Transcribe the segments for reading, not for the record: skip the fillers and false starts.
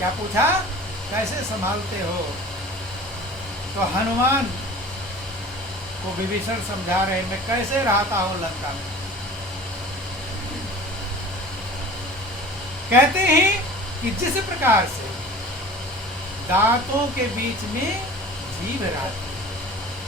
क्या पूछा, कैसे संभालते हो? तो हनुमान को विभीषण समझा रहे, मैं कैसे रहता हूं लंका में। कहते हैं कि जिस प्रकार से दांतों के बीच में जीभ रहती,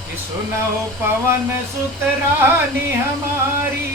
कि सुनो पवन सुत रानी हमारी,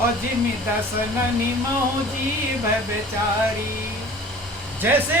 और जिमि दस ननि मोह जीभ बेचारी। जैसे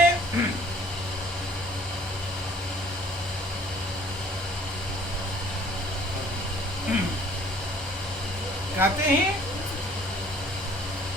कहते हैं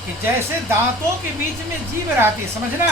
कि जैसे दांतों के बीच में जीभ रहती, समझना,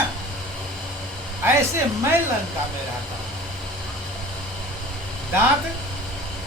ऐसे मैं लंका में रहता हूं। दांत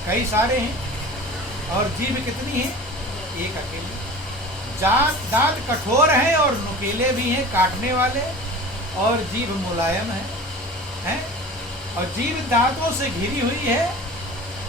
कई सारे हैं और जीभ कितनी है? एक अकेली। दांत कठोर हैं और नुकीले भी हैं, काटने वाले, और जीभ मुलायम है? और जीभ दांतों से घिरी हुई है,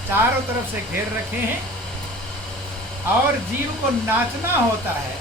चारों तरफ से घेर रखे हैं, और जीभ को नाचना होता है।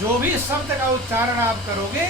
जो भी शब्द का उच्चारण आप करोगे,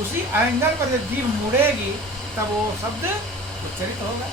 उसी एंगल पर जब जीभ मुड़ेगी तब वो शब्द उच्चारित होगा।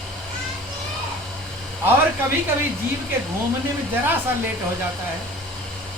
और कभी कभी जीभ के घूमने में जरा सा लेट हो जाता है,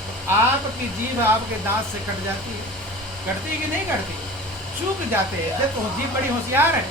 तो आपकी जीभ आपके दांत से कट जाती है। कटती कि नहीं कटती? चूक जाते हैं। जब तो जीभ बड़ी होशियार है,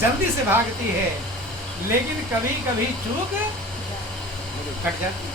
जल्दी से भागती है, लेकिन कभी कभी चूक कट जाती है।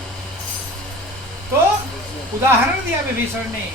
तो उदाहरण दिया विभीषण ने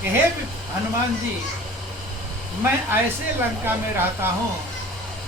कि हे हनुमान जी, मैं ऐसे लंका में रहता हूं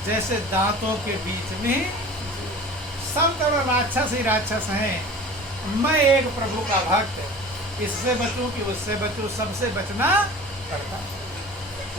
जैसे दांतों के बीच में सब तरह राक्षस ही राक्षस हैं। मैं एक प्रभु का भक्त, इससे बचूं कि उससे बचूं, सबसे बचना पड़ता।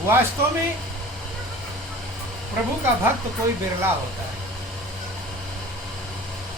वास्तव में प्रभु का भक्त कोई बिरला होता है,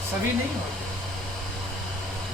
सभी नहीं होते।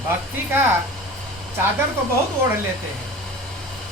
भक्ति का चादर तो बहुत ओढ़ लेते हैं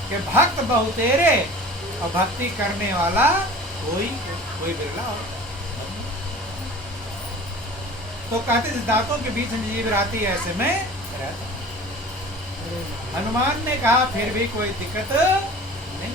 कि भक्त बहुतेरे, और भक्ति करने वाला कोई बिरला होता है। तो कहते दांतों के बीच में जीभ रहती है, ऐसे में रहता। हनुमान ने कहा फिर भी कोई दिक्कत नहीं,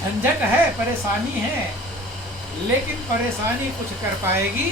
झंझट है, परेशानी है, लेकिन परेशानी कुछ कर पाएगी।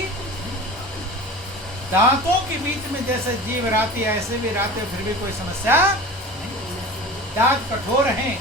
दांतों के बीच में जैसे जीभ रहती है, ऐसे भी रहते, फिर भी कोई समस्या नहीं। दांत कठोर हैं,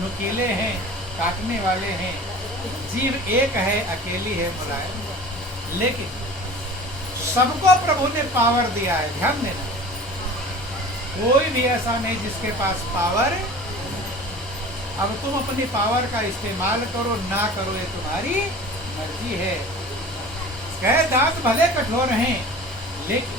नुकीले हैं, काटने वाले हैं। जीभ एक है, अकेली है, मुलायम। लेकिन सबको प्रभु ने पावर दिया है, ध्यान देना। कोई भी ऐसा नहीं जिसके पास पावर। अब तुम अपनी पावर का इस्तेमाल करो ना करो, ये तुम्हारी मर्जी है। कहे दांत भले कठोर हैं, लेकिन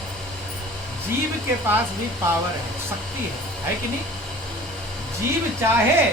जीभ के पास भी पावर है, शक्ति है कि नहीं? जीभ चाहे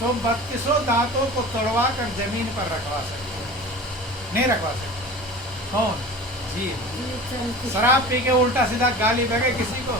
तो 32 दांतों को तोड़वा कर जमीन पर रखवा सकते, नहीं रखवा सकते। कौन? जीभ। शराब पी के उल्टा सीधा गाली बके किसी को,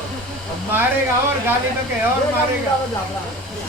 तो मारेगा और गाली बके और मारेगा,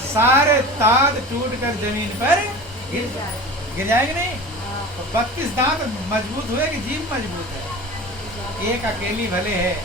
सारे दांत टूट कर जमीन पर गिर जाएंगे। नहीं तो 32 दांत मजबूत हुए कि जीभ मजबूत है? एक अकेली भले है,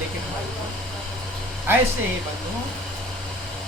लेकिन मजबूत। ऐसे ही बंधुओं,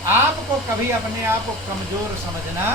आपको कभी अपने आप को कमजोर समझना,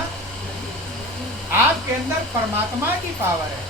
आपके अंदर परमात्मा की पावर है।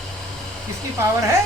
किसकी पावर है?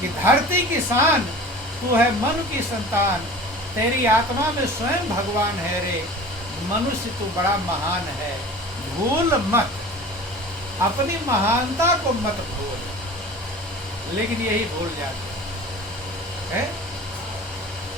कि धरती की शान तू है, मनु की संतान, तेरी आत्मा में स्वयं भगवान है रे। मनुष्य तू बड़ा महान है, भूल मत, अपनी महानता को मत भूल। लेकिन यही भूल जाते है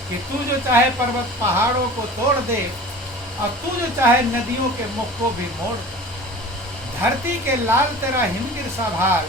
कि तू जो चाहे पर्वत पहाड़ों को तोड़ दे, और तू जो चाहे नदियों के मुख को भी मोड़ दे। धरती के लाल तेरा हिमगिर सा भार,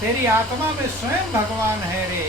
तेरी आत्मा में स्वयं भगवान है रे।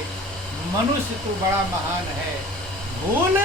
मनुष्य तू बड़ा महान है, भूल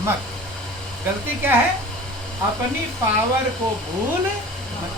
मत। गलती क्या है? अपनी पावर को भूल मत,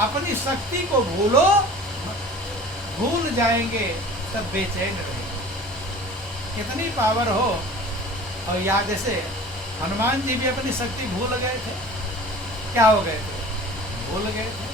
अपनी शक्ति को भूलो मत। भूल जाएंगे तब बेचैन रहेंगे। कितनी पावर हो, और याद जैसे हनुमान जी भी अपनी शक्ति भूल गए थे। क्या हो गए थे? भूल गए थे।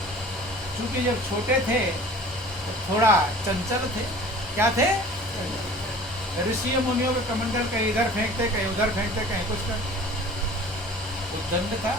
क्योंकि जब छोटे थे तो थोड़ा चंचल थे। क्या थे? ऋषियों मुनियों के कमंडल कहीं इधर फेंकते, कहीं उधर फेंकते, कहीं कुछ करते। उद्दंड था।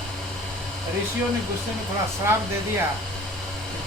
ऋषियों ने गुस्से में थोड़ा श्राप दे दिया,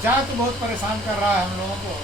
जा तू बहुत परेशान कर रहा है हम लोगों को,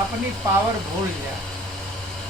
अपनी पावर भूल जा।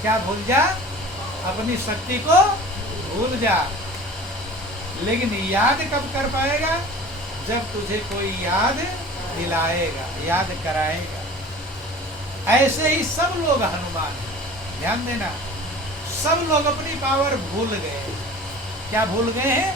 क्या भूल जा? अपनी शक्ति को भूल जा। लेकिन याद कब कर पाएगा? जब तुझे कोई याद दिलाएगा, याद कराएगा। ऐसे ही सब लोग हनुमान हैं, ध्यान देना, सब लोग अपनी पावर भूल गए। क्या भूल गए हैं?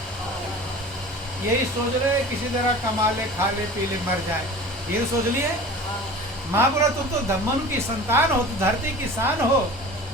यही सोच रहे किसी तरह कमा ले, खा ले, पी ले, मर जाए, ये सोच लिए। माँ बोला तुम तो धम्मन की संतान हो, तो धरती की शान हो,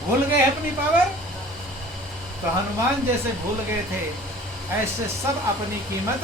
भूल गए अपनी पावर। तो हनुमान जैसे भूल गए थे, ऐसे सब अपनी कीमत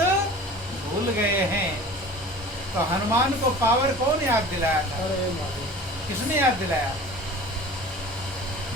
भूल गए हैं। तो हनुमान को पावर कौन याद दिलाया था? किसने याद दिलाया?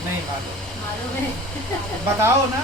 नहीं मालूम। बताओ ना।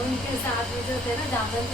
उनके साथ में जो थे ना जामवंत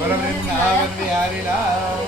वृंदावन बिहारी लाल।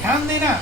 ध्यान देना,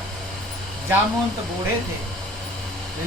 जामवंत बूढ़े थे।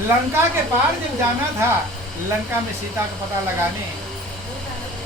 लंका के पार जब जाना था, लंका में सीता का पता लगाने,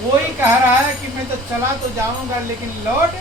कोई कह रहा है कि मैं तो चला तो जाऊंगा लेकिन लौट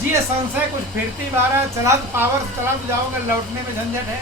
जी, संशय कुछ फिरती बारह, चला तो पावर चला तो जाऊंगा, लौटने में झंझट है।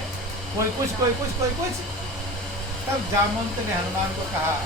कोई कुछ कोई कुछ कोई कुछ। तब जामवंत ने हनुमान को कहा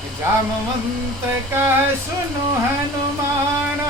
कि जामवंत कह सुनो हनुमान,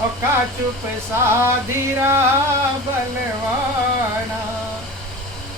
और का चुप साधीरा बलवाना,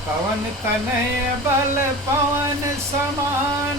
पवन तनय बल पवन समान।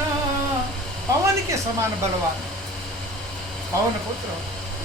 पवन के समान बलवान, पवन पुत्र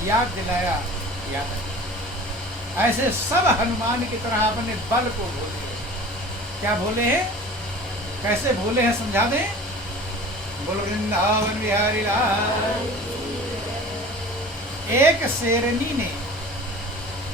याद दिलाया, याद। ऐसे सब हनुमान की तरह अपने बल को भूले। क्या भूले हैं? कैसे भूले हैं समझा दें। बोलो वृंदावन बिहारी लाल। एक शेरनी ने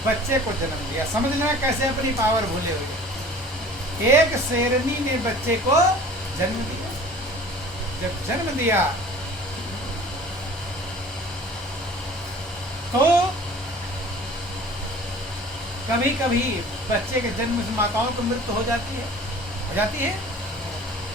बच्चे को जन्म दिया, समझ लेना कैसे अपनी पावर भूले हुए। एक शेरनी ने बच्चे को जन्म दिया। जब जन्म दिया तो कभी कभी बच्चे के जन्म से माताओं को मृत्यु हो जाती है।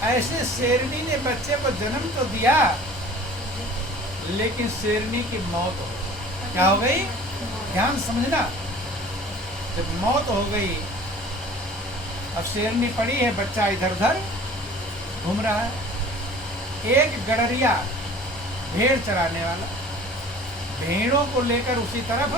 ऐसे शेरनी ने बच्चे को जन्म तो दिया, लेकिन शेरनी की मौत हो गई। क्या हो गई? ध्यान समझना। जब मौत हो गई, अब शेरनी पड़ी है, बच्चा इधर उधर घूम रहा है। एक गडरिया भेड़ चराने वाला भेड़ों को लेकर उसी तरफ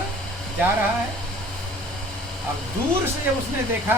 जा रहा है। अब दूर से जब उसने देखा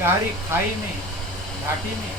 गहरी खाई में, घाटी में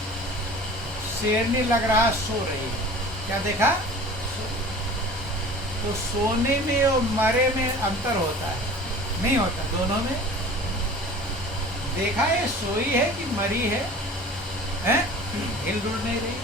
शेरनी लग रहा सो रही है। क्या देखा? तो सोने में और मरे में अंतर होता है? नहीं होता, दोनों में। देखा ये सोई है कि मरी है, हैं? हिल-डुल नहीं रही।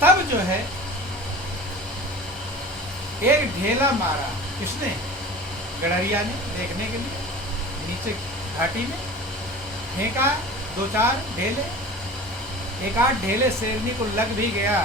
तब जो है एक ढेला मारा। किसने? गडरिया ने, देखने के लिए। नीचे घाटी में फेंका 2-4 ढेले। एक आध ढेले शेरनी को लग भी गया,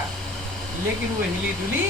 लेकिन वो हिली डुली,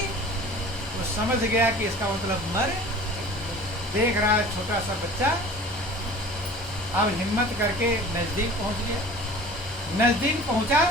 वो समझ गया कि इसका मतलब मर। देख रहा है छोटा सा बच्चा। अब हिम्मत करके नजदीक पहुंच गया। नजदीक पहुंचा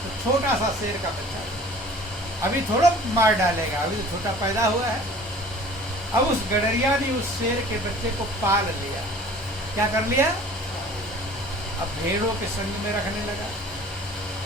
तो छोटा सा शेर का बच्चा, अभी थोड़ा मार डालेगा, अभी तो छोटा पैदा हुआ है। अब उस गडरिया ने उस शेर के बच्चे को पाल लिया। क्या कर लिया? अब भेड़ों के संग में रखने लगा।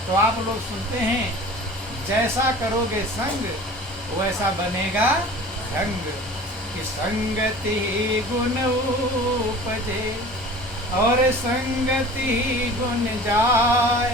तो आप लोग सुनते हैं, जैसा करोगे संग वैसा बनेगा ढंग, कि संगति गुण उपजे और संगति गुण जाए,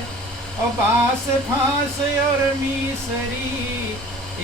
और बांस फांस और मीसरी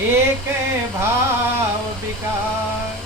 एक भाव विकार,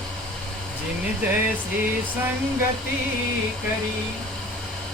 जिन जैसी संगति करी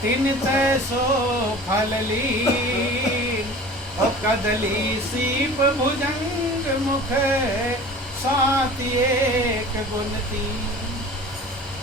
तिन तैसो फल लीन, और कदली सीप भुजंग मुख सात एक गुण तीन।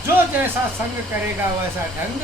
जो जैसा संग करेगा वैसा ढंग।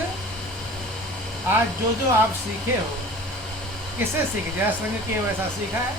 आज जो आप सीखे हो, किसे सीखे? जैसा संग किए वैसा सीखा है,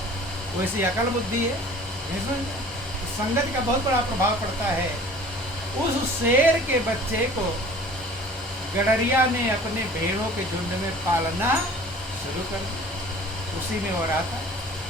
वैसी अकल बुद्धि है। संगत का बहुत बड़ा प्रभाव पड़ता है। उस शेर के बच्चे को गडरिया ने अपने भेड़ों के झुंड में पालना शुरू कर दिया। उसी में हो रहा था।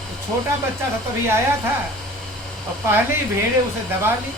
तो छोटा बच्चा था तभी आया था और पहले ही भेड़े उसे दबा ली।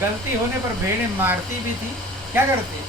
गलती होने पर भेड़े मारती भी थी, क्या करती,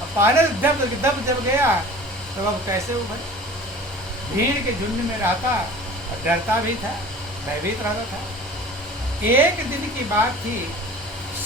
और पहले दब जब गया तो अब कैसे उभरे। भीड़ के झुंड में रहता और डरता भी था, भयभीत रहता था। एक दिन की बात थी,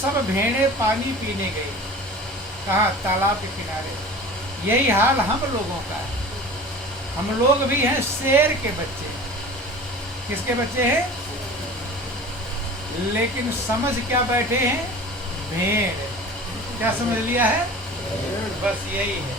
सब भेड़ें पानी पीने गई। कहाँ? तालाब के किनारे। यही हाल हम लोगों का है। हम लोग भी हैं शेर के बच्चे। किसके बच्चे हैं? लेकिन समझ क्या बैठे हैं? भेड़। क्या समझ लिया है? बस यही है।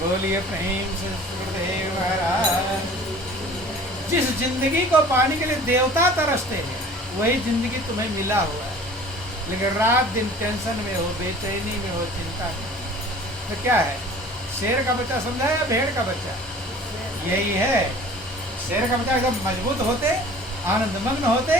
बोलिए प्रेम से गुरुदेव महाराज। जिस जिंदगी को पाने के लिए देवता तरसते हैं, वही जिंदगी तुम्हें मिला हुआ है। लेकिन रात दिन टेंशन में हो, बेचैनी में हो, चिंता में। तो क्या है? शेर का बच्चा समझा या भेड़ का बच्चा? यही है। शेर का बच्चा एकदम मजबूत होते, आनंदमग्न होते,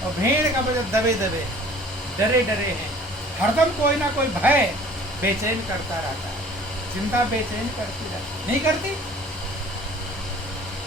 और भेड़ का बच्चा दबे दबे, डरे डरे हैं। हरदम कोई ना कोई भय बेचैन करता रहता है, चिंता बेचैन करती रहती, नहीं करती?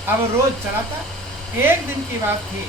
अब रोज चलाता। एक दिन की बात थी,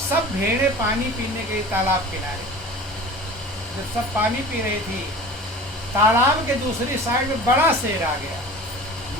सब भेड़ें पानी पीने गई तालाब किनारे। जब सब पानी पी रही थी, तालाब के दूसरी साइड में बड़ा शेर आ गया।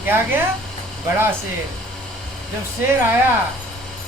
क्या गया? बड़ा शेर। जब शेर आया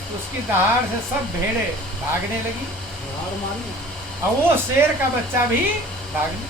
तो उसकी दहाड़ से सब भेड़ें भागने लगी, और वो शेर का बच्चा भी भागने।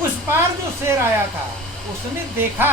उस पार जो शेर आया था, उसने देखा,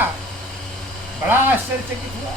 बड़ा आश्चर्यचकित हुआ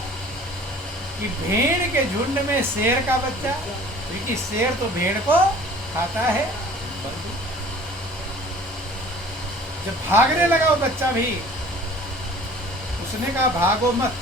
कि भेड़ के झुंड में शेर का बच्चा, क्योंकि शेर तो भेड़ को खाता है। जब भागने लगा वो बच्चा भी, उसने कहा भागो मत,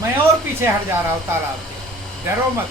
मैं और पीछे हट जा रहा हूं तालाब के, डरो मत।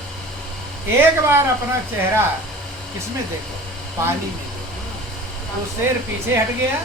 एक बार अपना चेहरा किसमें देखो? पानी में देखो। तो शेर पीछे हट गया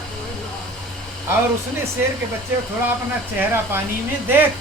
और उसने शेर के बच्चे को थोड़ा अपना चेहरा पानी में देख,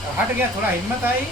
और हट गया। थोड़ा हिम्मत आई,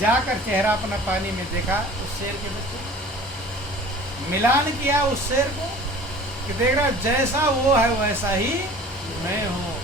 जाकर चेहरा अपना पानी में देखा उस शेर के बच्चे। मिलान किया उस शेर को कि देख रहा, जैसा वो है वैसा ही मैं हूँ।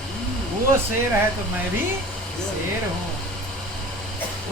वो शेर है तो मैं भी शेर हूँ।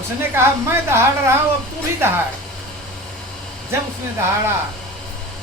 उसने कहा मैं दहाड़ रहा हूँ, अब तू भी दहाड़। जब उसने दहाड़ा,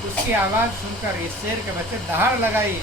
उसकी आवाज सुनकर इस शेर के बच्चे दहाड़ लगाई।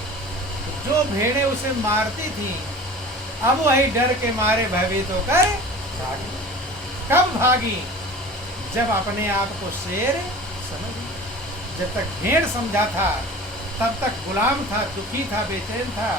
तो जो भेड़ें उसे मारती थी, अब वही डर के मारे भयभीत होकर भागी। कब भागी? जब अपने आप को शेर समझ। जब तक भेड़ समझा था तब तक गुलाम था, दुखी था, बेचैन था।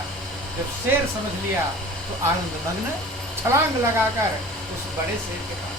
जब शेर समझ लिया तो आनंदमग्न छलांग लगाकर उस बड़े शेर के पास।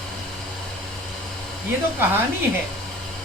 ये तो कहानी है,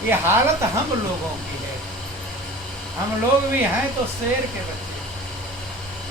ये हालत हम लोगों की है। हम लोग भी हैं तो शेर के बच्चे।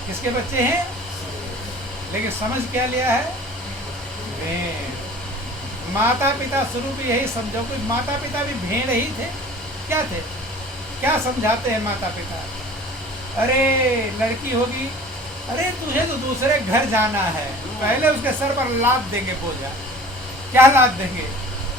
किसके बच्चे हैं? लेकिन समझ क्या लिया है? भेड़। माता पिता शुरू भी यही समझो, कि माता पिता भी भेड़ ही थे। क्या थे? क्या समझाते हैं माता पिता? अरे लड़की होगी, अरे तुझे तो दूसरे घर जाना है, पहले उसके सर पर लाद देंगे बोझा। क्या लाद देंगे?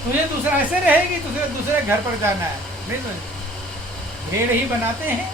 तुझे दूसरा ऐसे रहेगी, तुझे दूसरे घर पर जाना है। नहीं तो भेड़ ही बनाते हैं।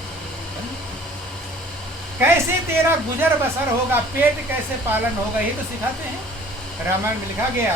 कैसे तेरा गुजर बसर होगा, पेट कैसे पालन होगा, ये तो सिखाते हैं। रामायण में लिखा गया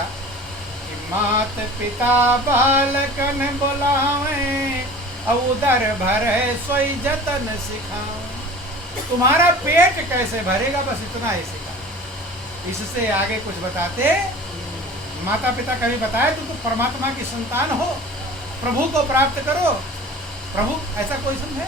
कि मात पिता बालकन बुलावे, उदर भरे सोई जतन सिखाओ। तुम्हारा पेट कैसे भरेगा, बस इतना ही सिखा। इससे आगे कुछ बताते माता पिता कभी बताए तुम तो परमात्मा की संतान हो, प्रभु को प्राप्त करो। प्रभु ऐसा कोई समझे?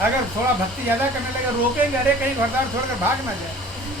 अगर थोड़ा भक्ति ज्यादा करने लगे, रोकेंगे, अरे कहीं घरदार छोड़कर भाग ना जाए।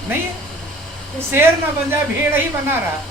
नहीं है, शेर ना बन जाए, भेड़ ही बना रहा।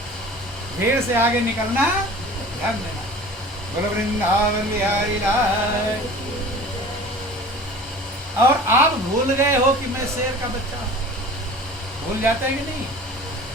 भेड़ से आगे निकलना ध्यान देना। बोलो वृंदावन बिहारी लाल। और आप भूल गए हो कि मैं शेर का बच्चा हूं। भूल जाते हैं कि नहीं?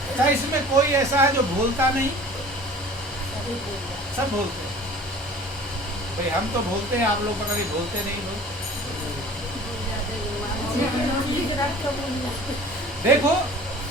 अच्छा, इसमें कोई ऐसा है जो भूलता नहीं? सब भूलते हैं भाई। हम तो भूलते हैं, आप लोग पता नहीं भूलते नहीं लोग। देखो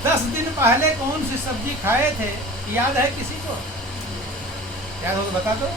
10 दिन पहले कौन सी सब्जी खाए थे, याद है किसी को? याद हो तो बता दो।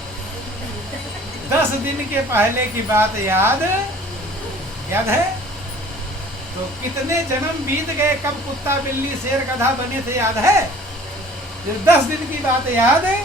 10 दिन के पहले की बात याद याद है? तो कितने जन्म बीत गए, कब कुत्ता बिल्ली शेर गधा बने थे, याद है? फिर 10 दिन की बात याद है?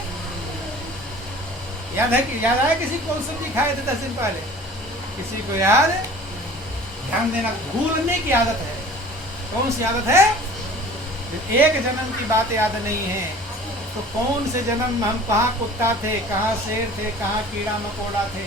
याद है कि याद आया किसी को? कौन सब्जी खाए थे 10 दिन पहले? किसी को याद है? ध्यान देना, भूलने की आदत है। कौन सी आदत है? एक जन्म की बात याद नहीं है तो कौन से जन्म हम कहाँ कुत्ता थे, कहाँ शेर थे, कहाँ कीड़ा मकोड़ा थे,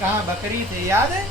कहाँ बकरी थे, याद है?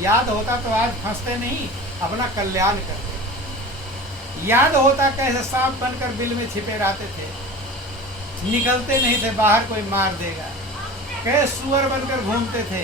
याद होता तो आज फंसते नहीं, अपना कल्याण करते। याद होता कैसे सांप बनकर बिल में छिपे रहते थे, निकलते नहीं थे, बाहर कोई मार देगा, कैसे सुअर बनकर घूमते थे।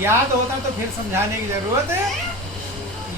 याद होता तो फिर समझाने की जरूरत है,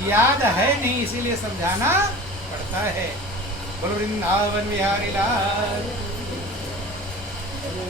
याद है नहीं इसीलिए समझाना पड़ता है। बोलो वृंदावन बिहारी लाल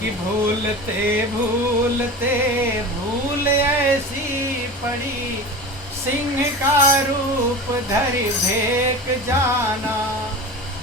कि भूलते भूलते भूल ऐसी पड़ी, सिंह का रूप धरि भेक जाना।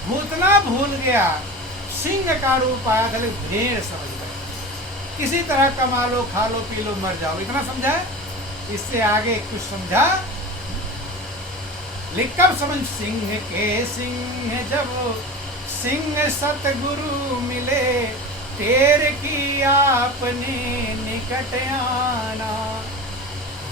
भूतना भूल गया, सिंह का रूप आया था, भेड़ समझ गए। किसी तरह कमा लो, खा लो, पी लो, मर जाओ, इतना समझा है? इससे आगे कुछ समझा? कब समझ? सिंह के सिंह जब सिंह सतगुरु मिले, टेर की आपने निकट आना।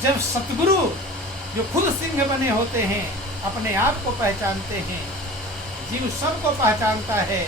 जब सतगुरु जो खुद सिंह बने होते हैं, अपने आप को पहचानते हैं, जीव सबको पहचानता है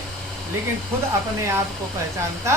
लेकिन खुद अपने आप को पहचानता।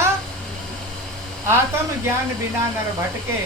आत्म ज्ञान बिना नर भटके,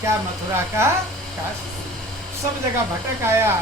क्या मथुरा का काशी। सब जगह भटक आया,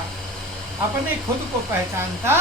अपने खुद को पहचानता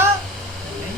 नहीं।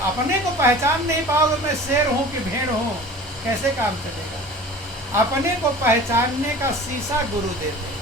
अपने को पहचान नहीं पाओगे, मैं शेर हूं कि भेड़ हूं, कैसे काम चलेगा? अपने को पहचानने का शीशा गुरु देते हैं।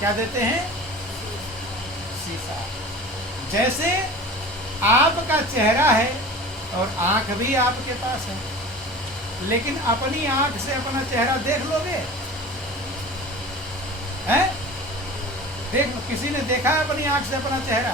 क्या देते हैं? शीशा। जैसे आपका चेहरा है और आंख भी आपके पास है, लेकिन अपनी आंख से अपना चेहरा देख लोगे? हैं? देख लो, किसी ने देखा है अपनी आंख से अपना चेहरा?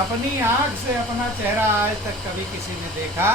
अपनी आंख से अपना चेहरा आज तक कभी किसी ने देखा?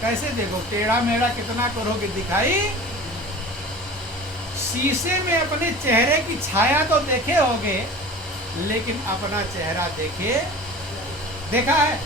कैसे देखो? टेढ़ा मेढ़ा कितना करोगे दिखाई? शीशे में अपने चेहरे की छाया तो देखे होगे, लेकिन अपना चेहरा देखा है?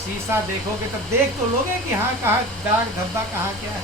शीशा देखोगे तब देख तो लोगे कि हाँ कहाँ दाग धब्बा कहाँ क्या है,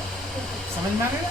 समझ में आएगा?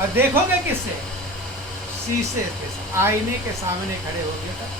और देखोगे किससे? शीशे के, आईने के सामने खड़े होगे तब।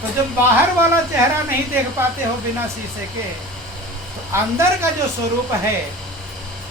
तो जब बाहर वाला चेहरा नहीं देख पाते हो बिना शीशे के, तो अंदर का जो स्वरूप है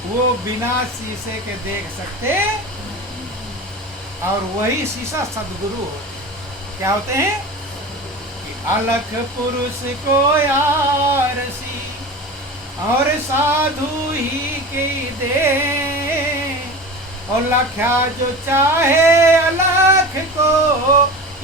वो बिना शीशे के देख सकते। और वही शीशा सद्गुरु होते। क्या होते हैं? कि अलख पुरुष को यारसी, और साधु ही के दे, और लख्या जो चाहे अलख को,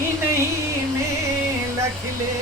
इन्हीं में लख ले।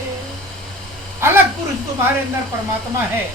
अलग पुरुष तुम्हारे अंदर परमात्मा है,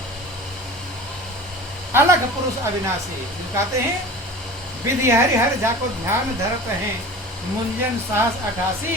अलग पुरुष अविनाशी। कहते हैं विधि हरि हर जाको ध्यान धरत हैं, मुंजन साहस 88,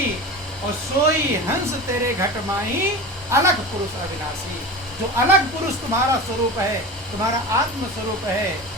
और सोई हंस तेरे घट माही, अलग पुरुष अविनाशी। जो अलग पुरुष तुम्हारा स्वरूप है, तुम्हारा आत्म स्वरूप है,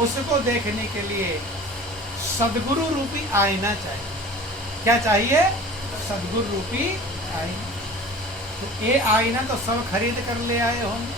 उसको देखने के लिए सद्गुरु रूपी आईना चाहिए। क्या चाहिए? सद्गुरु रूपी आईना। तो ये आईना तो सब खरीद कर ले आए होंगे।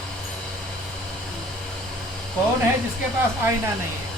कौन है जिसके पास आईना नहीं है?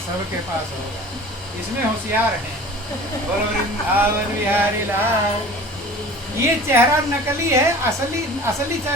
सबके पास होगा, इसमें होशियार हैं। बोलो वृंदावन बिहारी लाल। ये चेहरा नकली है, असली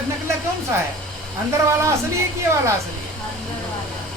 नकली कौन सा है? अंदर वाला असली है कि ये वाला असली है?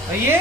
तो ये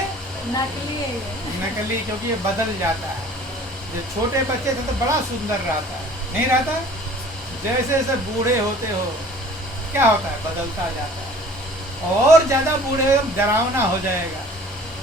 नकली है। नकली, क्योंकि ये बदल जाता है। जो छोटे बच्चे थे तो बड़ा सुंदर रहता है, नहीं रहता? जैसे जैसे बूढ़े होते हो क्या होता है? बदलता जाता है। और ज्यादा बूढ़े हो डरावना हो जाएगा,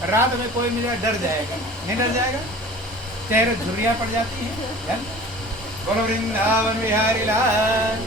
रात में कोई मिलेगा डर जाएगा, नहीं डर जाएगा? चेहरे झुर्रियाँ पड़ जाती हैं। बोलो वृंदावन बिहारी लाल।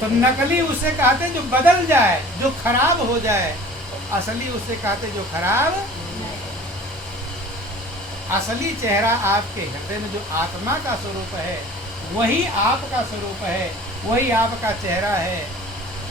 तो नकली उसे कहते जो बदल जाए, जो खराब हो जाए। असली उसे कहते जो खराब। असली चेहरा आपके हृदय में जो आत्मा का स्वरूप है, वही आपका स्वरूप है, वही आपका चेहरा है।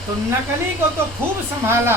तो नकली को तो खूब संभाला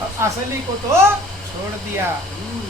और असली को तो छोड़ दिया।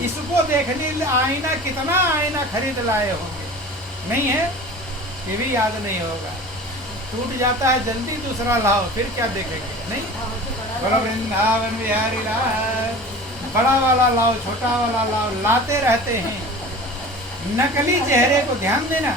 इसको देखने आईना, कितना आईना खरीद लाए होंगे, नहीं है, ये भी याद नहीं होगा। टूट जाता है जल्दी दूसरा लाओ, फिर क्या देखेंगे, नहीं। बोलो वृंदावन बिहारी लाल, बड़ा वाला लाओ, छोटा वाला लाओ, लाते रहते हैं। नकली चेहरे को ध्यान देना।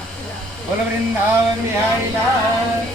बोलो वृंदावन बिहारी लाल।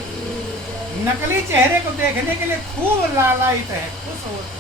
नकली चेहरे को देखने के लिए खूब लालायित है, खुश होते हैं।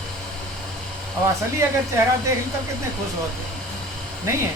और असली अगर चेहरा देख ली तो कितने खुश होते हैं, नहीं है।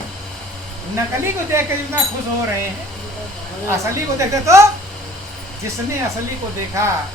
नकली को देख कर जितना खुश हो रहे हैं, असली को देखते तो जिसने असली को देखा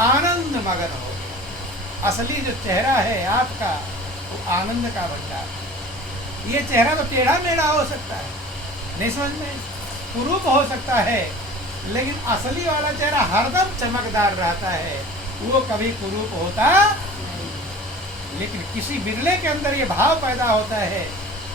आनंद मगन हो गया। असली जो चेहरा है आपका, वो आनंद का भंडार। ये चेहरा तो टेढ़ा मेढ़ा हो सकता है, नहीं समझ में, कुरूप हो सकता है, लेकिन असली वाला चेहरा हरदम चमकदार रहता है, वो कभी कुरूप होता नहीं। लेकिन किसी बिरले के अंदर ये भाव पैदा होता है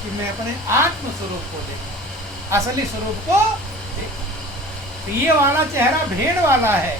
कि मैं अपने आत्म स्वरूप को देखूं, असली स्वरूप को देखूं। तो ये वाला चेहरा भेड़ वाला है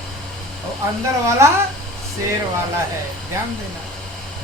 और अंदर वाला शेर वाला है, ध्यान देना।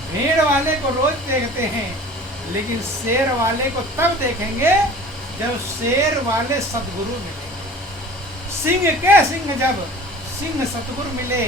भेड़ वाले को रोज देखते हैं, लेकिन शेर वाले को तब देखेंगे जब शेर वाले सद्गुरु मिलेंगे। सिंह के सिंह जब सिंह सतगुरु मिले,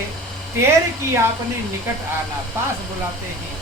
टेर की आपने निकट आना, पास बुलाते हैं।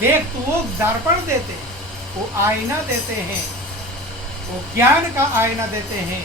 देख तो वो दर्पण देते हैं, वो आईना देते हैं, वो ज्ञान का आईना देते हैं,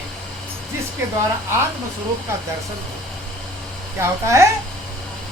जिसके द्वारा आत्म स्वरूप का दर्शन होता है। क्या होता है?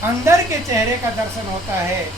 अंदर के चेहरे का दर्शन होता है।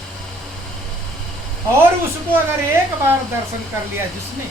और उसको अगर एक बार दर्शन कर लिया जिसने,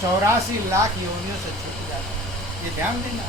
84 लाख योनियों से छूट जाता है। ये ध्यान देना।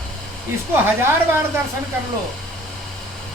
इसको 1000 बार दर्शन कर लो,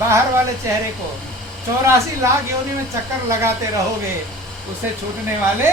बाहर वाले चेहरे को 84 लाख योनि में चक्कर लगाते रहोगे, उससे छूटने वाले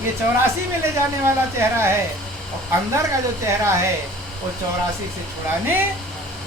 ये 84 में ले जाने वाला चेहरा है। और अंदर का जो चेहरा है वो 84 से छुड़ाने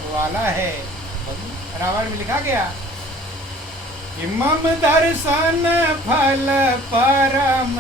वाला है। रावण में लिखा गया कि मम दर्शन फल परम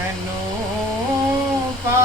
अनूपा,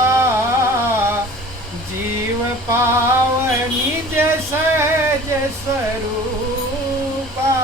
जीव पाव निज सहज स्वरूपा,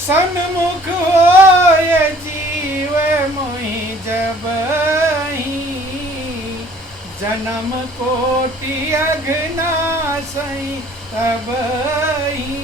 सन्मुख होय जीव मोहि जबहि, जन्म कोटि अघनासई तबहि।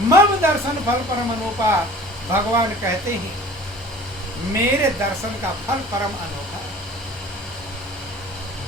मम दर्शन फल परम अनूपा, भगवान कहते हैं मेरे दर्शन का फल परम अनोखा।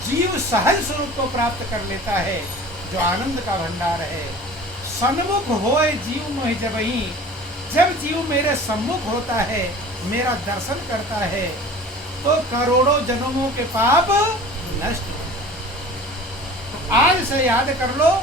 जीव सहज स्वरूप को प्राप्त कर लेता है, जो आनंद का भंडार है। सन्मुख होए जीव मोहि जबहि, जब जीव मेरे सम्मुख होता है, मेरा दर्शन करता है, तो करोड़ों जन्मों के पाप नष्ट हो जाते। तो आज से याद कर लो,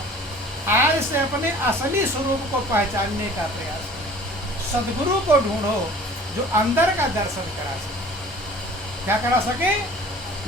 आज से अपने असली स्वरूप को पहचानने का प्रयास करो। सद्गुरु को ढूंढो जो अंदर का दर्शन करा सके। क्या करा सके?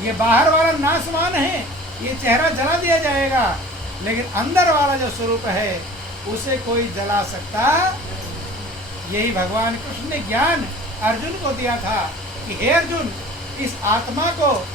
ये बाहर वाला नाशवान है, ये चेहरा जला दिया जाएगा, लेकिन अंदर वाला जो स्वरूप है उसे कोई जला सकता। यही भगवान कृष्ण ने ज्ञान अर्जुन को दिया था कि हे अर्जुन, इस आत्मा को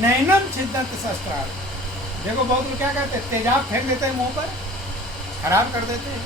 नैनम छिदंत शस्त्रार। देखो बहुत लोग क्या कहते हैं, तेजाब फेंक देते हैं मुंह पर, खराब कर देते हैं,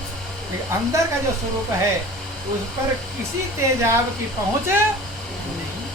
लेकिन अंदर का जो स्वरूप है उस पर किसी तेजाब की पहुंच नहीं।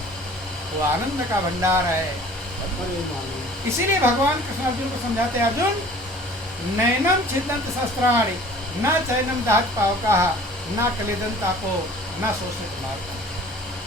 वो आनंद का भंडार है। इसीलिए भगवान कृष्ण अर्जुन को समझाते हैं, अर्जुन नैनम छिदंत शस्त्राणि न चैनम दाहत पावकाः न कलेदन तापो न शोषित मार्ग।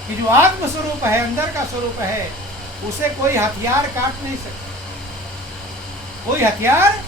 कि जो आत्म स्वरूप है, अंदर का स्वरूप है, उसे कोई हथियार काट नहीं सकता। कोई हथियार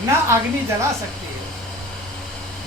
न अग्नि जला सकती है,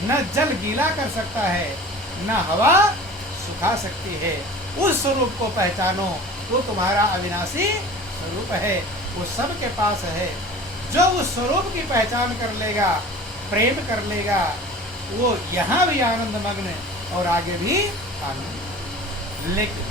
न जल गीला कर सकता है, न हवा सुखा सकती है। उस स्वरूप को पहचानो, वो तुम्हारा अविनाशी स्वरूप है, वो सबके पास है। जो उस स्वरूप की पहचान कर लेगा, प्रेम कर लेगा, वो यहाँ भी आनंद मग्न और आगे भी आनंद। लेकिन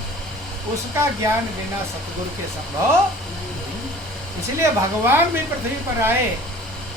उसका ज्ञान बिना सतगुरु के संभव नहीं। इसलिए भगवान भी पृथ्वी पर आए,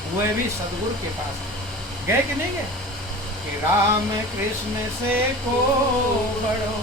वे भी सतगुरु के पास गए कि नहीं गए? कि राम कृष्ण से को बड़ो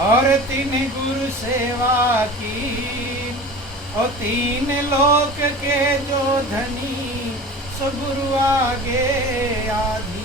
और 3 गुरु सेवा की, और 3 लोक के जो धनी, सो गुरु आगे आधी।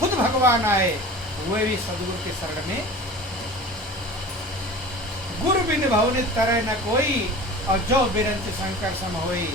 खुद भगवान आए वे भी सदगुरु के शरण में। गुरु बिन भवनि तरह न कोई, और जो बिरंच शंकर सम होई।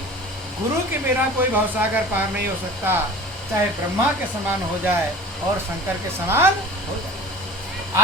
गुरु के बिना कोई भवसागर पार नहीं हो सकता, चाहे ब्रह्मा के समान हो जाए और शंकर के समान हो जाए।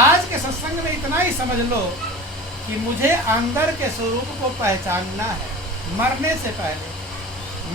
आज के सत्संग में इतना ही समझ लो कि मुझे अंदर के स्वरूप को पहचानना है, मरने से पहले।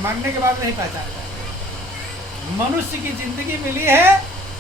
मरने के बाद नहीं पहचान पाएंगे। मनुष्य की जिंदगी मिली है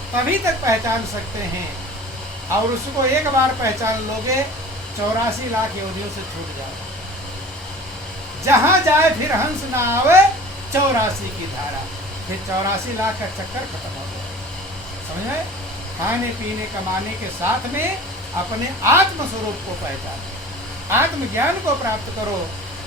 तभी तक पहचान सकते हैं, और उसको एक बार पहचान लोगे 84 लाख योनियों से छूट जाओ। जहां जाए फिर हंस ना आवे 84 की धारा, फिर 84 लाख का चक्कर खत्म हो गया। समझ में? खाने पीने कमाने के साथ में अपने आत्म स्वरूप को पहचानो, आत्मज्ञान को प्राप्त करो।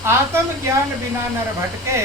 आत्म ज्ञान बिना नर भटके,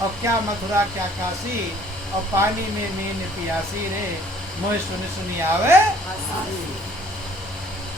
और क्या मथुरा क्या काशी, और पानी में मीन पियासी रे, मोह सुनि सुनि आवे।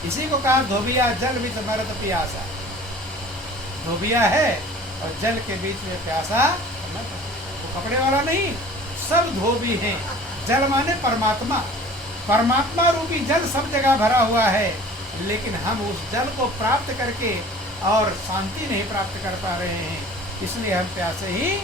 इसी को कहा धोबिया जल बीच मरत प्यासा। धोबिया है और जल के बीच में प्यासा, तो कपड़े वाला नहीं, सब धोबी हैं। जल माने परमात्मा, परमात्मा रूपी जल सब जगह भरा हुआ है, लेकिन हम उस जल को प्राप्त करके और शांति नहीं प्राप्त कर पा रहे हैं, इसलिए हम प्यासे ही।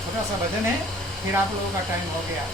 छोटा सा भजन है, फिर आप लोगों का टाइम हो गया।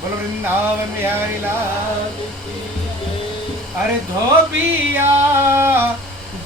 बोलो वृंदावन बिहारी लाल की जय। अरे धोबिया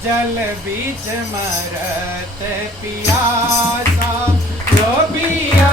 जल बीच मरत पियासा, धोबिया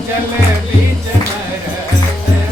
जल बीच मरत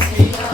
पियासा।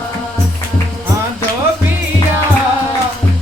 हाँ धोबिया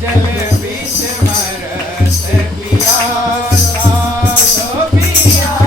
जल बीच मरत पियासा, धोबिया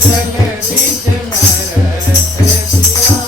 जल बीच मरत पियासा।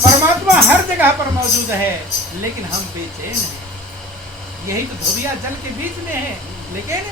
परमात्मा हर जगह पर मौजूद है, लेकिन हम बेचैन हैं। यही तो धोबिया जल के बीच में है, लेकिन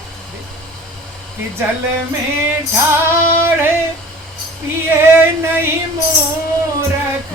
कि जल में ठाढ़े पिए नहीं मूरख,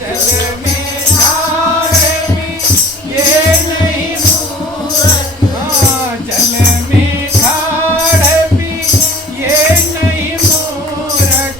जल में ठाढ़े पिए नहीं मूरख। हाँ जल में ठाढ़े पिए नहीं मूरख,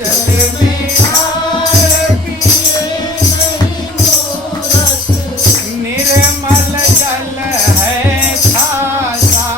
जल में ठाढ़े पिए नहीं मूरख। निर्मल जल है खासा,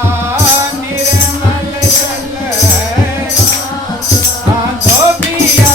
निर्मल जल है खासा। धोबिया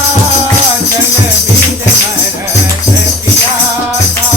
जल बीच मरत पियासा,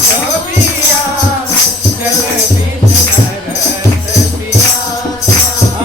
धोबिया जल बीच मरत पियासा,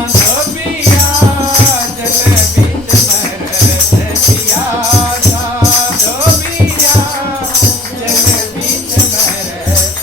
धोबिया जल बीच मरत पियासा, धोबिया जल बीच मरत।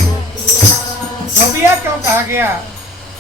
धोबिया क्यों कहा गया?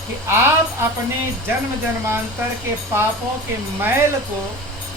कि आप अपने जन्म जन्मांतर के पापों के मैल को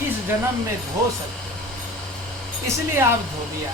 इस जन्म में धो सकते, इसलिए आप धोबिया।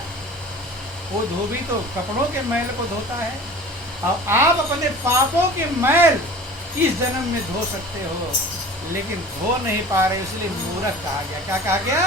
वो धोबी तो कपड़ों के मैल को धोता है, और आप अपने पापों के मैल इस जन्म में धो सकते हो, लेकिन धो नहीं पा रहे, इसलिए मूर्ख कहा गया। क्या कहा गया?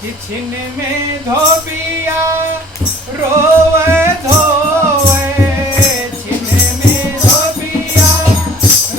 कि छिन में धोबिया रोवे धोवे, छिन में धोबिया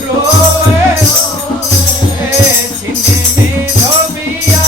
रोवे धोवे, छिन में धोबिया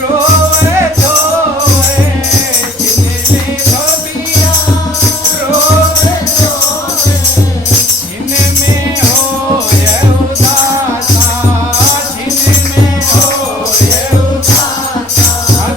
रोवे धोवे, छिन में धोबिया रोवे धोवे। छिन में होए उदासा, छिन में होए उदासा।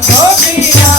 धोबिया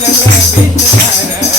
जल बीच मरत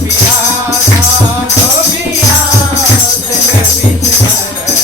पियासा, धोबिया जल बीच मरत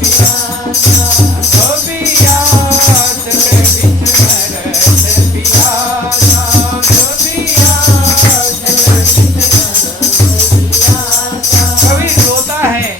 पियासा, धोबिया जल बीच मरत पियासा, धोबिया जल बीच मरत पियासा। कभी रोता है,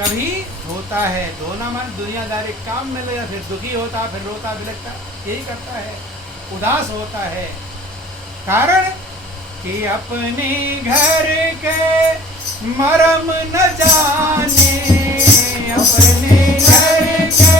कभी धोता है। धोना मान दुनियादारी काम में लगा, फिर दुखी होता, फिर रोता बिलखता, यही करता है। उदास होता है, कारण कि अपने घर के मरम न जाने, अपने घर के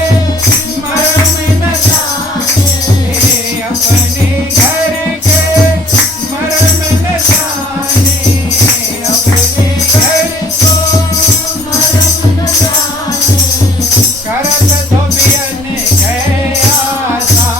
मरम न जाने, अपने घर के मरम न जाने, अपने घर को मरम न जाने। करत धोबियन के आशा,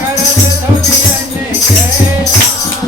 करत धोबियन के आशा,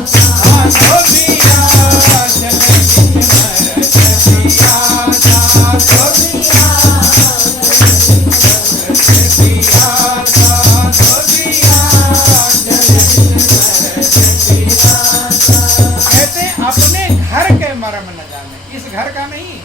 घर के मर्म न जाने, इस घर का नहीं,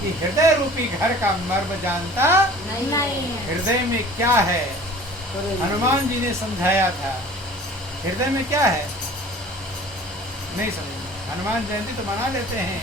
कि हृदय रूपी घर का मर्म जानता नहीं है। हृदय में क्या है। हनुमान जी ने समझाया था हृदय में क्या है, नहीं समझ। हनुमान जयंती तो मना लेते हैं,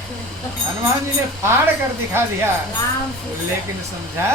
हनुमान जी ने फाड़ कर दिखा दिया, राम से लेकिन समझा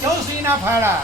क्यों सीना फाड़ा,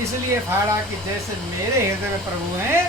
इसलिए फाड़ा कि जैसे मेरे हृदय में प्रभु हैं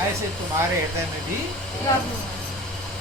ऐसे तुम्हारे हृदय में भी। प्रभु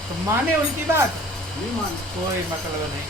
तो माने उनकी बात, कोई मतलब नहीं।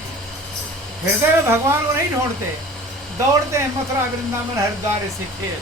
हृदय में भगवान को नहीं ढूंढते, दौड़ते हैं मथुरा वृंदावन हरिद्वार ऋषिकेश।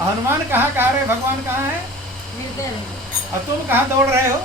हनुमान कहाँ कह रहे, भगवान कहाँ है, हृदय में। और तुम कहाँ दौड़ रहे हो।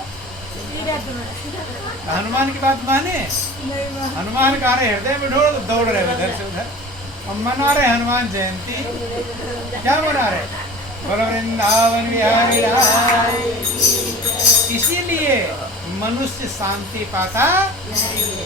तीरथ में। हनुमान की बात माने, नहीं माने। हनुमान कह रहे हृदय में ढूंढ, दौड़ रहे हो इधर से उधर। और मना रहे हनुमान जयंती, क्या मना रहे, बोलो वृंदावन बिहारी लाल। इसीलिए मनुष्य शांति पाता।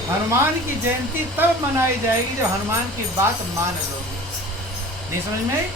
हनुमान की जयंती तब मनाई जाएगी जब हनुमान की बात मान लोगे। नहीं समझ में आई?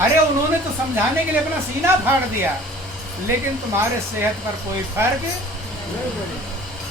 अरे उन्होंने तो समझाने के लिए अपना सीना फाड़ दिया, लेकिन तुम्हारे सेहत पर कोई फर्क,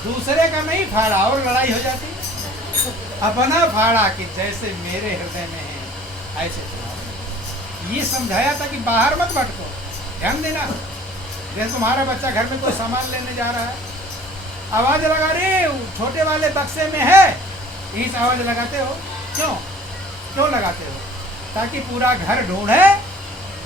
दूसरे का नहीं फाड़ा और लड़ाई हो जाती। अपना फाड़ा कि जैसे मेरे हृदय में है ऐसे तुम्हारे। ये समझाया था कि बाहर मत भटको, ध्यान देना। जैसे तुम्हारा बच्चा घर में कोई सामान लेने जा रहा है, आवाज लगा रहे छोटे वाले बक्से में है, इस आवाज लगाते हो क्यों, क्यों लगाते हो, ताकि पूरा घर ढूंढे,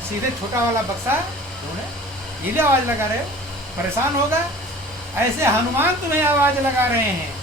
सीधे छोटा वाला बक्सा ढूंढे, ये भी आवाज लगा रहे हो, परेशान होगा। ऐसे हनुमान तुम्हें आवाज लगा रहे हैं,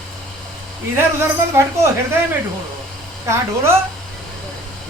इधर उधर मत भटको, हृदय में ढूंढो। कहाँ ढूंढो,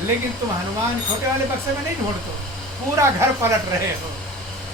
लेकिन तुम हनुमान छोटे वाले बक्से में नहीं ढूंढते, पूरा घर पलट रहे हो,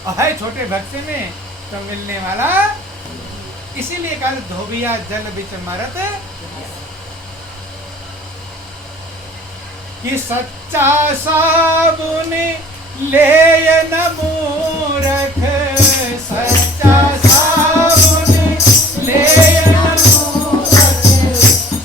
और है छोटे बक्से में तो मिलने वाला। इसीलिए कल धोबिया जल बिच मरत, कि सच्चा साबुन ले न मूरख, सच्चा साबुन ले न मूरख।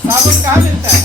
साबुन कहाँ मिलता है,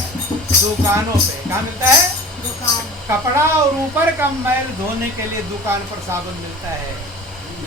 दुकानों पे। कहाँ मिलता है, दुकान। कपड़ा और ऊपर का मैल धोने के लिए दुकान पर साबुन मिलता है,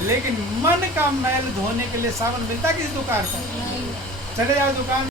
लेकिन मन का मैल धोने के लिए साबुन मिलता है किस दुकान पर। चले जाओ दुकान